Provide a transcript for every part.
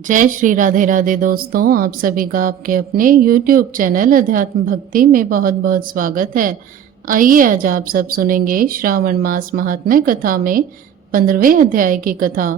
जय श्री राधे राधे दोस्तों, आप सभी का आपके अपने YouTube चैनल अध्यात्म भक्ति में बहुत बहुत स्वागत है। आइए आज आप सब सुनेंगे श्रावण मास महात्म्य कथा में 15वें अध्याय की कथा।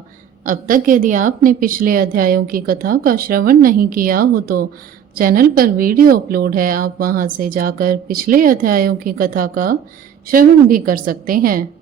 अब तक यदि आपने पिछले अध्यायों की कथा का श्रवण नहीं किया हो तो चैनल पर वीडियो अपलोड है, आप वहां से जाकर पिछले अध्यायों की कथा का श्रवण भी कर सकते हैं।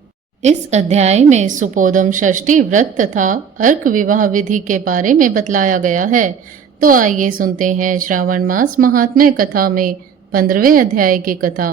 इस अध्याय में सुपोदम षष्ठी व्रत तथा अर्क विवाह विधि के बारे में बतलाया गया है। तो आइए सुनते हैं श्रावण मास महात्म्य कथा में 15वें अध्याय की कथा।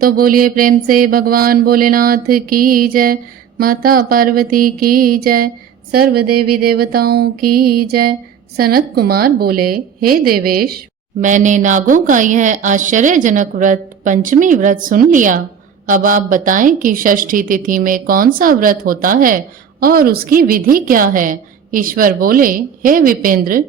तो बोलिए प्रेम से भगवान भोलेनाथ की जय, माता पार्वती की जय, सर्व देवी देवताओं की जय। सनत कुमार बोले, हे देवेश, मैंने नागों का यह आश्चर्यजनक व्रत पंचमी व्रत सुन लिया। अब आप बताएं कि षष्ठी तिथि में कौन सा व्रत होता है और उसकी विधि क्या है। ईश्वर बोले, हे विपेंद्र,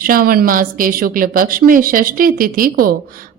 श्रावण मास के शुक्ल पक्ष में षष्ठी तिथि को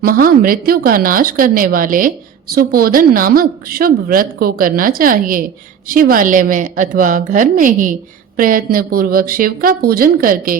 महामृत्यु का नाश करने वाले सुपोदन नामक शुभ व्रत को करना चाहिए। शिवालय में अथवा घर में ही प्रयत्न पूर्वक शिव का पूजन करके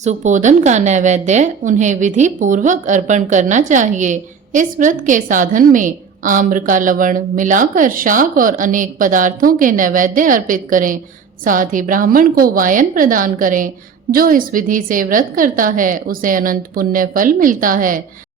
सुपोदन का नैवेद्य उन्हें विधि पूर्वक अर्पण करना चाहिए। इस व्रत के साधन में आम्र का लवण मिलाकर शाक और अनेक पदार्थों के नैवेद्य अर्पित करें। साथ ही ब्राह्मण को वायन प्रदान करें। जो इस विधि से व्रत करता है उसे अनंत पुण्य फल मिलता है।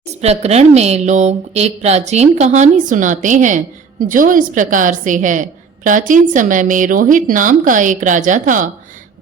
इस प्रकरण में लोग एक प्राचीन कहानी सुनाते हैं जो इस प्रकार से है। प्राचीन समय में रोहित नाम का एक राजा था।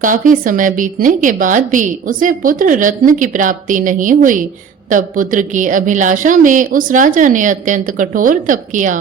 काफी समय बीतने के बाद भी उसे पुत्र रत्न की प्राप्ति नहीं हुई। तब पुत्र की अभिलाषा में उस राजा ने अत्यंत कठोर तप किया।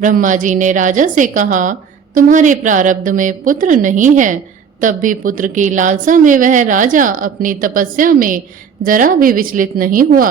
ब्रह्मा जी ने राजा से कहा, तुम्हारे प्रारब्ध में पुत्र नहीं है। तब भी पुत्र की लालसा में वह राजा अपनी तपस्या में जरा भी विचलित नहीं हुआ।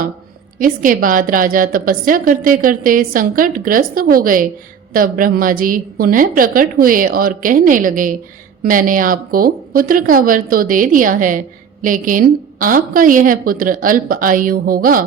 इसके बाद राजा तपस्या करते करते संकट ग्रस्त हो गए। तब ब्रह्मा जी पुनः प्रकट हुए और कहने लगे, मैंने आपको पुत्र का वर तो दे दिया है, लेकिन आपका यह पुत्र अल्प आयु होगा।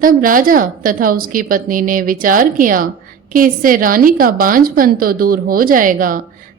तब राजा तथा उसकी पत्नी ने विचार किया कि इससे रानी का बांझपन तो दूर हो जाएगा,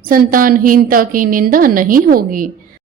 संतानहीनता की निंदा नहीं होगी।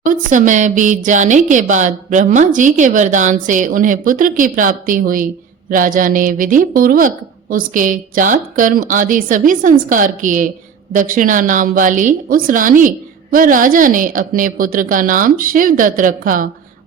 कुछ समय बीत जाने के बाद ब्रह्मा जी के वरदान से उन्हें पुत्र की प्राप्ति हुई। राजा ने विधि पूर्वक उसके जात कर्म आदि सभी संस्कार किए। दक्षिणा नाम वाली उस रानी व राजा ने अपने पुत्र का नाम शिवदत्त रखा।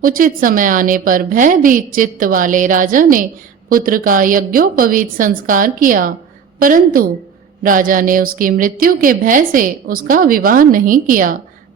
उचित समय आने पर भयभीत चित्त वाले राजा ने पुत्र का यज्ञोपवीत संस्कार किया, परंतु राजा ने उसकी मृत्यु के भय से उसका विवाह नहीं किया।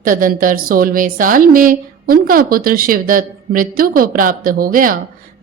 तदंतर 16वें साल में उनका पुत्र शिवदत्त मृत्यु को प्राप्त हो गया।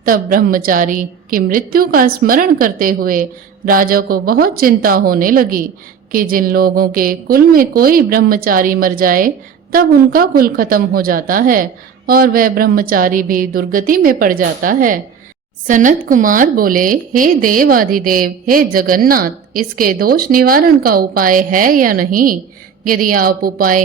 तब ब्रह्मचारी की मृत्यु का स्मरण करते हुए राजा को बहुत चिंता होने लगी कि जिन लोगों के कुल में कोई ब्रह्मचारी मर जाए तब उनका कुल खत्म हो जाता है और वह ब्रह्मचारी भी दुर्गति में पड़ जाता है। सनत कुमार बोले, हे देवाधिदेव, हे जगन्नाथ, इसके दोष निवारण का उपाय है या नहीं? यदि आप उपाय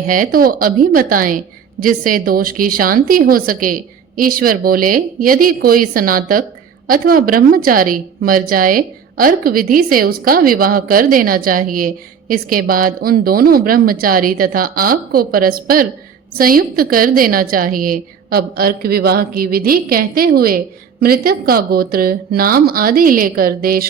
है तो अभी बताएं, जिससे दोष की शांति हो सके। ईश्वर बोले, यदि कोई स्नातक अथवा ब्रह्मचारी मर जाए, अर्क विधि से उसका विवाह कर देना चाहिए। इसके बाद उन दोनों ब्रह्मचारी तथा आप को परस्पर संयुक्त कर देना चाहिए। अब अर्क विवाह की विधि कहते हुए मृतक का गोत्र, नाम आदि लेकर देश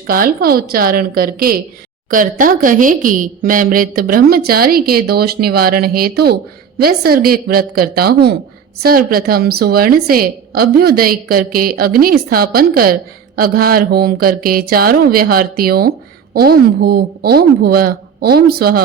काल का उच्चारण करके कर्ता कहे कि मैं मृत ब्रह्मचारी के दोष निवारण हेतु वैसर्गिक व्रत करता हूँ। सर्वप्रथम सुवर्ण से अभ्युदय करके अग्नि स्थापन कर अघार होम करके चारों विहार्तियों ओम भू, ओम भुव, ओम स्वः,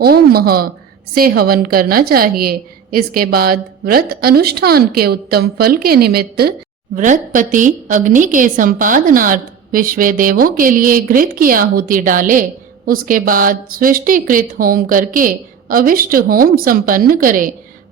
ओम मह से हवन करना चाहिए। इसके बाद व्रत अनुष्ठान के उत्तम फल के निमित्त व्रतपति अग्नि के संपादनार्थ विश्व देवों के लिए घृत की आहुति डाले। उसके बाद सृष्टिकृत होम करके अविष्ट होम संपन्न करे।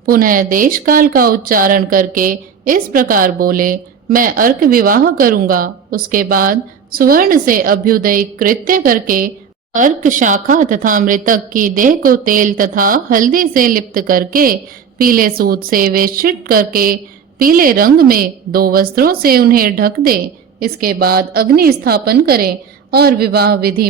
पुनः देश काल का उच्चारण करके इस प्रकार बोले, मैं अर्क विवाह करूंगा। उसके बाद सुवर्ण से अभ्युदय कृत्य करके अर्क शाखा तथा मृतक की देह को तेल तथा हल्दी से लिप्त करके पीले सूत से वेष्टित करके पीले रंग में 2 वस्त्रों से उन्हें ढक दे। इसके बाद अग्नि स्थापन करें और विवाह विधि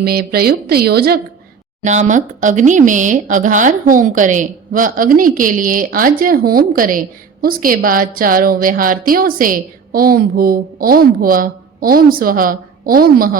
में प्रयुक्त योजक नामक अग्नि में अघार होम करें व अग्नि के लिए आज्य होम करें। उसके बाद चारों विहार्थियों से ओम भू, ओम भुवः, ओम स्वः, ओम मः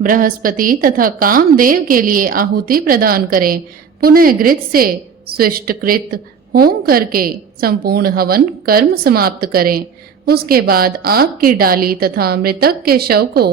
बृहस्पति तथा कामदेव के लिए आहुति प्रदान करें। पुनः घृत से स्विष्टकृत होम करके संपूर्ण हवन कर्म समाप्त करें। उसके बाद आग की डाली तथा मृतक के शव को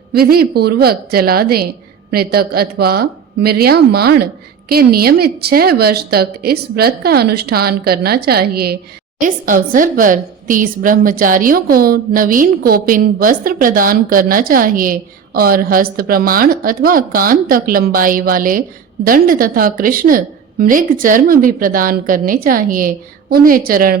विधि पूर्वक जला दें। मृतक अथवा मिर्यामाण के नियमित 6 वर्ष तक इस व्रत का अनुष्ठान करना चाहिए। इस अवसर पर 30 ब्रह्मचारियों को नवीन कोपिन वस्त्र प्रदान करना चाहिए और हस्त प्रमाण अथवा कान तक लंबाई वाले दंड तथा कृष्ण मृग चर्म भी प्रदान करने चाहिए। उन्हें चरण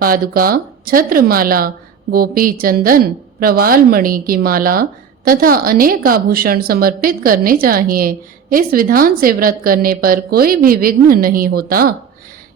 पादुका, छत्रमाला, गोपी चंदन, प्रवाल मणि की माला तथा अनेक आभूषण समर्पित करने चाहिए। इस विधान से व्रत करने पर कोई भी विघ्न नहीं होता।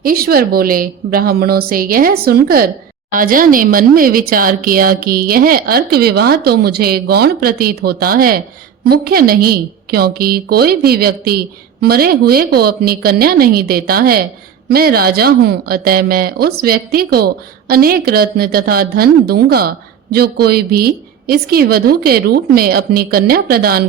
ईश्वर बोले, ब्राह्मणों से यह सुनकर राजा ने मन में विचार किया कि यह अर्क विवाह तो मुझे गौण प्रतीत होता है, मुख्य नहीं, क्योंकि कोई भी व्यक्ति मरे हुए को अपनी कन्या नहीं देता है। मैं राजा हूँ, अतः मैं उस व्यक्ति को अनेक रत्न तथा धन दूंगा जो कोई भी इसकी वधू के रूप में अपनी कन्या प्रदान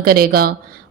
करेगा।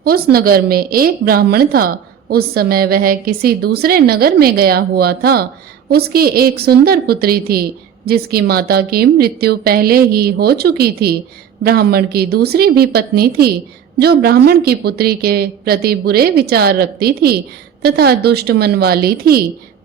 उस नगर में एक ब्राह्मण था। उस समय वह किसी दूसरे नगर में गया हुआ था। उसकी एक सुंदर पुत्री थी जिसकी माता की मृत्यु पहले ही हो चुकी थी। ब्राह्मण की दूसरी भी पत्नी थी जो ब्राह्मण की पुत्री के प्रति बुरे विचार रखती थी तथा दुष्ट मन वाली थी।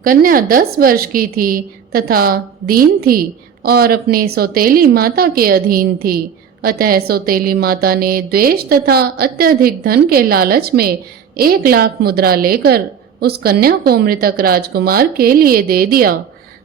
कन्या 10 वर्ष की थी तथा दीन थी और अपनी सौतेली माता के अधीन थी। अतः सौतेली माता ने द्वेष तथा अत्यधिक धन के लालच में 1 लाख मुद्रा लेकर उस कन्या को मृतक राजकुमार के लिए दे दिया।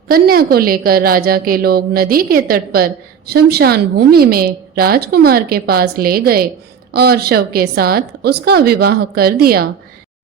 कन्या को लेकर राजा के लोग नदी के तट पर शमशान भूमि में राजकुमार के पास ले गए और शव के साथ उसका विवाह कर दिया।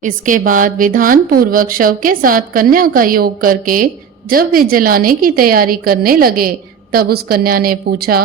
इसके बाद विधान पूर्वक शव के साथ कन्या का योग करके जब वे जलाने की तैयारी करने लगे तब उस कन्या ने पूछा,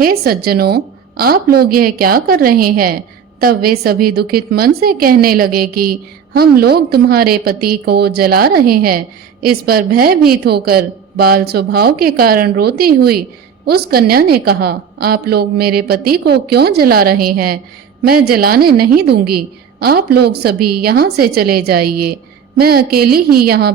हे सज्जनों, आप लोग यह क्या कर रहे हैं? तब वे सभी दुखित मन से कहने लगे कि हम लोग तुम्हारे पति को जला रहे हैं। इस पर भयभीत होकर बाल स्वभाव के कारण रोती हुई उस कन्या ने कहा, आप लोग मेरे पति को क्यों जला रहे हैं? मैं जलाने नहीं दूंगी। आप लोग सभी यहाँ से चले जाइए। मैं अकेली ही यहाँ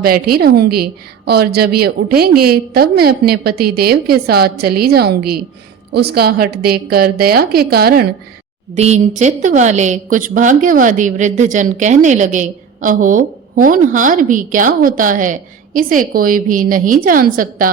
बैठी रहूंगी और जब ये उठेंगे तब मैं अपने पति देव के साथ चली जाऊंगी। उसका हठ देखकर दया के कारण दीन चित्त वाले कुछ भाग्यवादी वृद्ध जन कहने लगे, अहो, होनहार भी क्या होता है, इसे कोई भी नहीं जान सकता।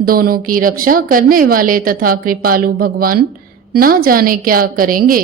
दोनों की रक्षा करने वाले तथा कृपालु भगवान ना जाने क्या करेंगे।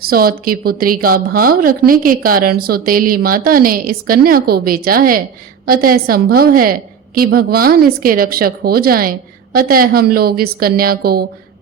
सौत की पुत्री का भाव रखने के कारण सौतेली माता ने इस कन्या को बेचा है। अतः संभव है कि भगवान इसके रक्षक हो जाएं। अतः हम लोग इस कन्या को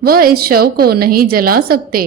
व इस शव को नहीं जला सकते।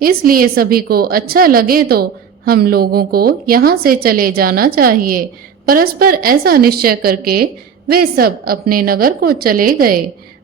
इसलिए सभी को अच्छा लगे तो हम लोगों को यहाँ से चले जाना चाहिए। परस्पर ऐसा निश्चय करके वे सब अपने नगर को चले गए।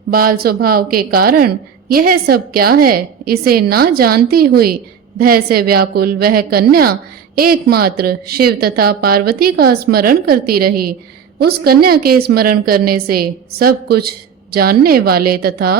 बाल स्वभाव के कारण यह सब क्या है, इसे ना जानती हुई भय से व्याकुल वह कन्या एकमात्र शिव तथा पार्वती का स्मरण करती रही। उस कन्या के स्मरण करने से सब कुछ जानने वाले तथा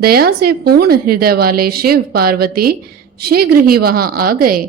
दया से पूर्ण हृदय वाले शिव पार्वती शीघ्र ही वहां आ गए।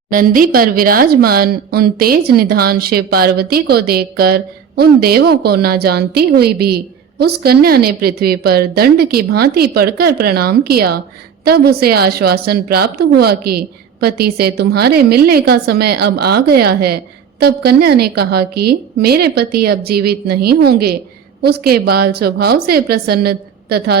नंदी पर विराजमान उन तेज निधान शिव पार्वती को देखकर उन देवों को ना जानती हुई भी उस कन्या ने पृथ्वी पर दंड की भांति पड़कर प्रणाम किया। तब उसे आश्वासन प्राप्त हुआ कि पति से तुम्हारे मिलने का समय अब आ गया है। तब कन्या ने कहा कि मेरे पति अब जीवित नहीं होंगे। उसके बाल स्वभाव से प्रसन्न तथा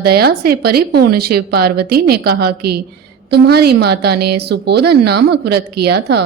दया से परिपूर्ण शिव पार्वती ने कहा कि तुम्हारी माता ने सुपोदन नामक व्रत किया था।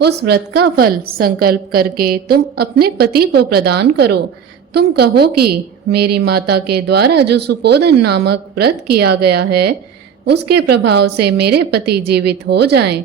उस व्रत का फल संकल्प करके तुम अपने पति को प्रदान करो। तुम कहो कि मेरी माता के द्वारा जो सुपोदन नामक व्रत किया गया है उसके प्रभाव से मेरे पति जीवित हो जाएं।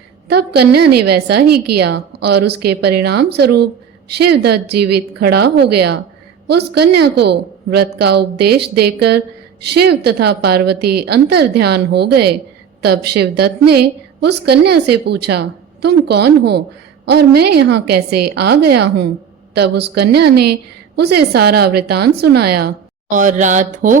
तब कन्या ने वैसा ही किया और उसके परिणाम स्वरूप शिवदत्त जीवित खड़ा हो गया। उस कन्या को व्रत का उपदेश देकर शिव तथा पार्वती अंतर ध्यान हो गए। तब शिवदत्त ने उस कन्या से पूछा, तुम कौन हो और मैं यहाँ कैसे आ गया हूँ? तब उस कन्या ने उसे सारा वृतांत सुनाया। और रात हो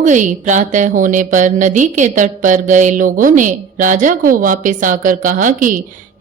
गई। प्रातः होने पर नदी के तट पर गए लोगों ने राजा को वापस आकर कहा कि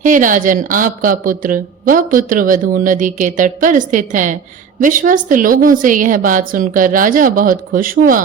हे राजन, आपका पुत्र वह पुत्र वधू नदी के तट पर स्थित है। विश्वस्त लोगों से यह बात सुनकर राजा बहुत खुश हुआ।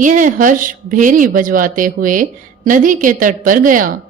यह हर्ष भेरी बजवाते हुए नदी के तट पर गया।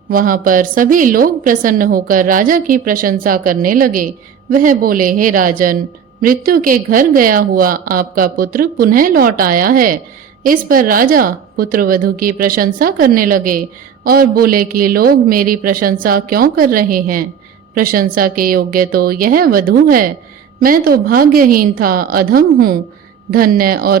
वहां पर सभी लोग प्रसन्न होकर राजा की प्रशंसा करने लगे। वह बोले, हे राजन, मृत्यु के घर गया हुआ आपका पुत्र पुनः लौट आया है। इस पर राजा पुत्रवधू की प्रशंसा करने लगे और बोले कि लोग मेरी प्रशंसा क्यों कर रहे हैं? प्रशंसा के योग्य तो यह वधू है। मैं तो भाग्यहीन था, अधम हूँ। धन्य और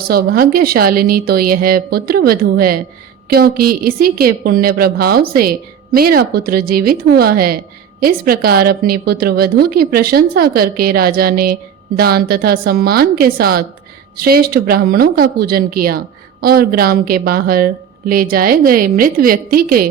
सौभाग्यशालिनी तो यह पुत्रवधू है, क्योंकि इसी के पुण्य प्रभाव से मेरा पुत्र जीवित हुआ है। इस प्रकार अपनी पुत्रवधू की प्रशंसा करके राजा ने दान तथा सम्मान के साथ श्रेष्ठ ब्राह्मणों का पूजन किया और ग्राम के बाहर ले जाए गए मृत व्यक्ति के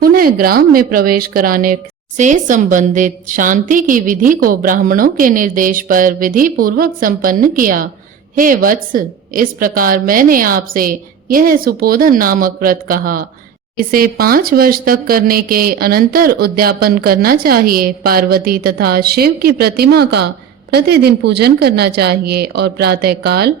पुनः ग्राम में प्रवेश कराने से संबंधित शांति की विधि को ब्राह्मणों के निर्देश पर विधि पूर्वक संपन्न किया। हे वत्स, इस प्रकार मैंने आपसे यह सुपोधन नामक व्रत कहा। इसे 5 वर्ष तक करने के अनंतर उद्यापन करना चाहिए। पार्वती तथा शिव की प्रतिमा का प्रतिदिन पूजन करना चाहिए और प्रातःकाल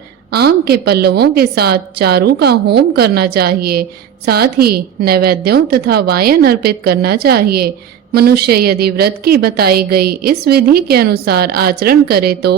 आम के पल्लवों के साथ चारू का होम करना चाहिए। साथ ही नैवेद्यों तथा वायन अर्पित करना चाहिए। मनुष्य यदि व्रत की बताई गई इस विधि के अनुसार आचरण करे तो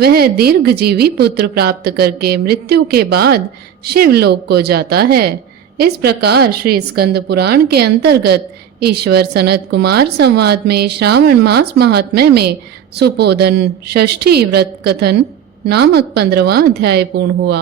वह दीर्घजीवी पुत्र प्राप्त करके मृत्यु के बाद शिवलोक को जाता है। इस प्रकार श्री स्कंद पुराण के अंतर्गत ईश्वर सनत कुमार संवाद में श्रावण मास महात्म्य में सुपोधन षष्ठी व्रत कथन नामक 15वां अध्याय पूर्ण हुआ।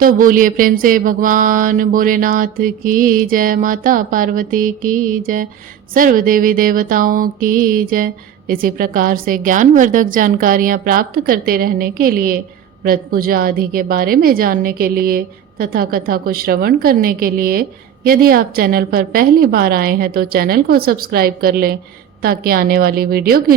तो बोलिए प्रेम से भगवान भोलेनाथ की जय, माता पार्वती की जय, सर्व देवी देवताओं की जय। इसी प्रकार से ज्ञानवर्धक जानकारियाँ प्राप्त करते रहने के लिए, व्रत पूजा आदि के बारे में जानने के लिए तथा कथा को श्रवण करने के लिए यदि आप चैनल पर पहली बार आए हैं तो चैनल को सब्सक्राइब कर लें, ताकि आने वाली वीडियो की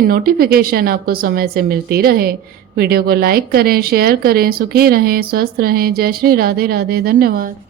नोटिफिकेशन आपको समय से मिलती रहे। वीडियो को लाइक करें, शेयर करें। सुखी रहें, स्वस्थ रहें। जय श्री राधे राधे। धन्यवाद।